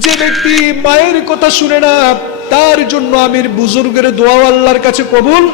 যে ব্যক্তি মায়ের কথা শুনে না, তার জন্য আমির বুজুর্গের দোয়া আল্লাহর কাছে কবুল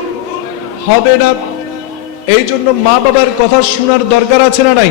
হবে না। এই জন্য মা বাবার কথা শোনার দরকার আছে না নাই?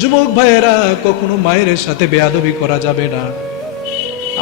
যুবক ভাইয়েরা, কখনো মায়ের সাথে বেয়াদবি করা যাবে না।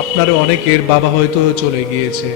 আপনার অনেকের বাবা হয়তো চলে গিয়েছে,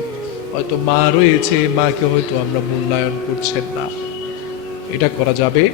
হয়তো মা রয়েছে, মাকে হয়তো আমরা মূল্যায়ন করছেন না, এটা করা যাবে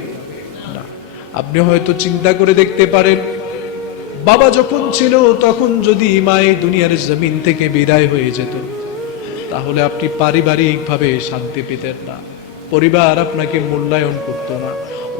না। আপনি হয়তো চিন্তা করে দেখতে পারেন, বাবা যখন ছিল তখন যদি মা এই দুনিয়ার জমিন থেকে বিদায় হয়ে যেত, তাহলে আপনি পারিবারিকভাবে শান্তি পেতেন না, পরিবার আপনাকে মূল্যায়ন করত না।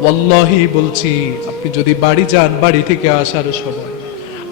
ওয়াল্লাহি বলছি, আপনি যদি বাড়ি যান, বাড়ি থেকে আসার সময়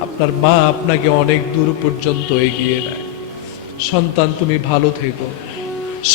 আপনার মা আপনাকে অনেক দূর পর্যন্ত এগিয়ে নেয়, সন্তান তুমি ভালো থেকো।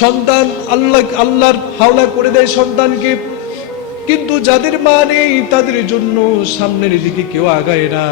সন্তান আল্লাহর হাওলা করে দেয় সন্তানকে, কিন্তু যাদের মা নেই তাদের জন্য সামনের দিকে কেউ আগায় না,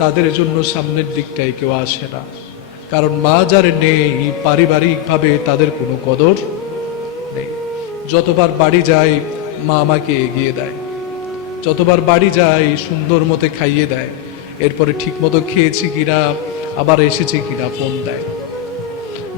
তাদের জন্য সামনের দিকটাই কেউ আসে না। কারণ মা যার নেই, পারিবারিকভাবে তাদের কোনো কদর নেই। যতবার বাড়ি যায় মা আমাকে এগিয়ে দেয়, যতবার বাড়ি যায় সুন্দর মতো খাইয়ে দেয়, এরপরে ঠিক মতো খেয়েছি কিনা, আবার এসেছে কিনা ফোন দেয়।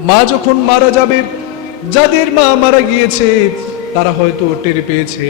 মা যখন মারা যাবে, যাদের মা মারা গিয়েছে তারা হয়তো টের পেয়েছে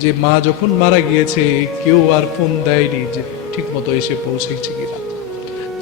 যে মা যখন মারা গিয়েছে কেউ আর ফোন দেয়নি যে ঠিক মতো এসে পৌঁছেছে কিনা।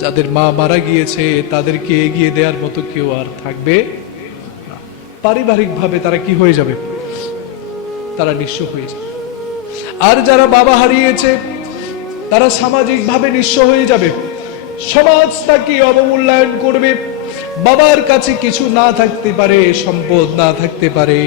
যাদের মা মারা গিয়েছে তাদেরকে এগিয়ে দেওয়ার মতো কেউ আর থাকবে না। পারিবারিকভাবে তারা কি হয়ে যাবে? তারা নিঃস্ব হয়ে যাবে। আর যারা বাবা হারিয়েছে তারা সামাজিকভাবে নিঃস্ব হয়ে যাবে। সমাজ তাকে অবমূল্যায়ন করবে। বাবার কাছে কিছু না থাকতে পারে, সম্পদ না থাকতে পারে,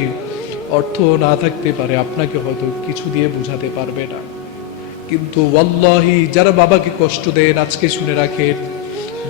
অর্থ না থাকতে পারে, আপনাকে হয়তো কিছু দিয়ে বোঝাতে পারবে না, কিন্তু ওয়াল্লাহি যারা বাবাকে কষ্ট দেন, আজকে শুনে রাখেন,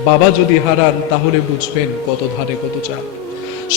বাবা যদি হারান তাহলে বুঝবেন কত ধারে কত চাল।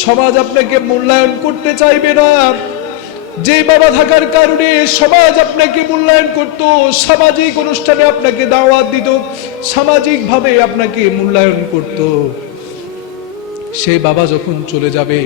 সমাজ আপনাকে মূল্যায়ন করতে চাইবে না। যে বাবা থাকার কারণে সমাজ আপনাকে মূল্যায়ন করত, সামাজিক অনুষ্ঠানে আপনাকে দাওয়াত দিত, সামাজিকভাবে আপনাকে মূল্যায়ন করত, সেই বাবা যখন চলে যাবে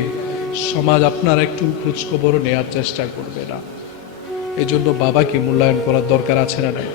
সমাজ আপনার একটু খোঁজখবর নেওয়ার চেষ্টা করবে না। এজন্য বাবাকে মূল্যায়ন করার দরকার আছে না নাই?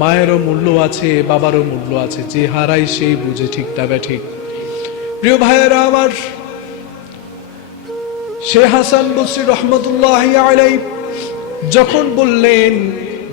মায়েরও মূল্য আছে, বাবারও মূল্য আছে, যে হারাই সেই বুঝে ঠিক তবে ঠিক। প্রিয় ভাইয়েরা আমার, শেখ হাসান বসরি রহমতুল্লাহি আলাইহি যখন বললেন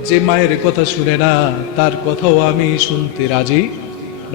যে মায়ের কথা শুনে না, তার কথাও আমি শুনতে রাজি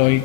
নই,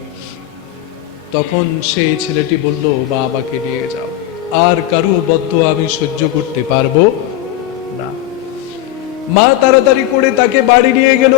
তখন সেই ছেলেটি বলল, বাবাকে নিয়ে যাও, আর কারো বদদুয়া আমি সহ্য করতে পারবো না। মা তাড়াতাড়ি করে তাকে বাড়ি নিয়ে গেল।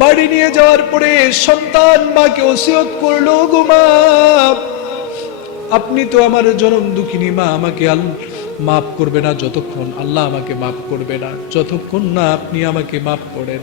বাড়ি নিয়ে যাওয়ার পরে সন্তান মাকে ওসিয়ত করলো, গো মা, আপনি তো আমার জনম দুঃখিনী মা, আমাকে মাফ করবে না যতক্ষণ, আল্লাহ আমাকে মাফ করবে না যতক্ষণ না আপনি আমাকে মাফ করেন।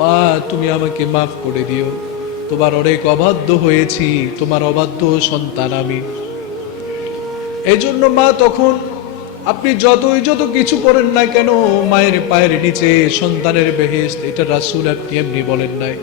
মা, তুমি আমাকে মাফ করে দিও, তোমার অনেক অবাধ্য হয়েছি, তোমার অবাধ্য সন্তান আমি। এই জন্য মা, তখন আপনি যত কিছু করেন না কেন, মায়ের পায়ের নিচে সন্তানের বেহেশত, এটা রাসূল আপনি এমনি বলেন নাই।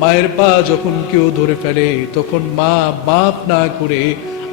মায়ের পা যখন কেউ ধরে ফেলে তখন মা মাপ না করে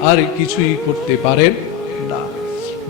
আর কিছুই করতে পারেন না।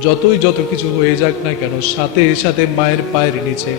যত কিছু হয়ে যাক না কেন, সাথে সাথে মায়ের পায়ের নিচে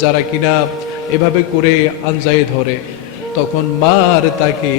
যারা কিনা এভাবে করে আঞ্জায়ে ধরে, তখন মা আর তাকে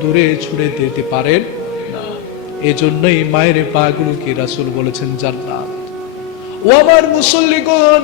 দূরে ছুড়ে দিতে পারেন না। এজন্যই মায়ের পাগুলোকে রাসূল বলেছেন জান্নাত। ও আমার মুসল্লিগণ,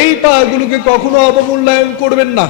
এই পাগুলোকে কখনো অবমূল্যায়ন করবেন না।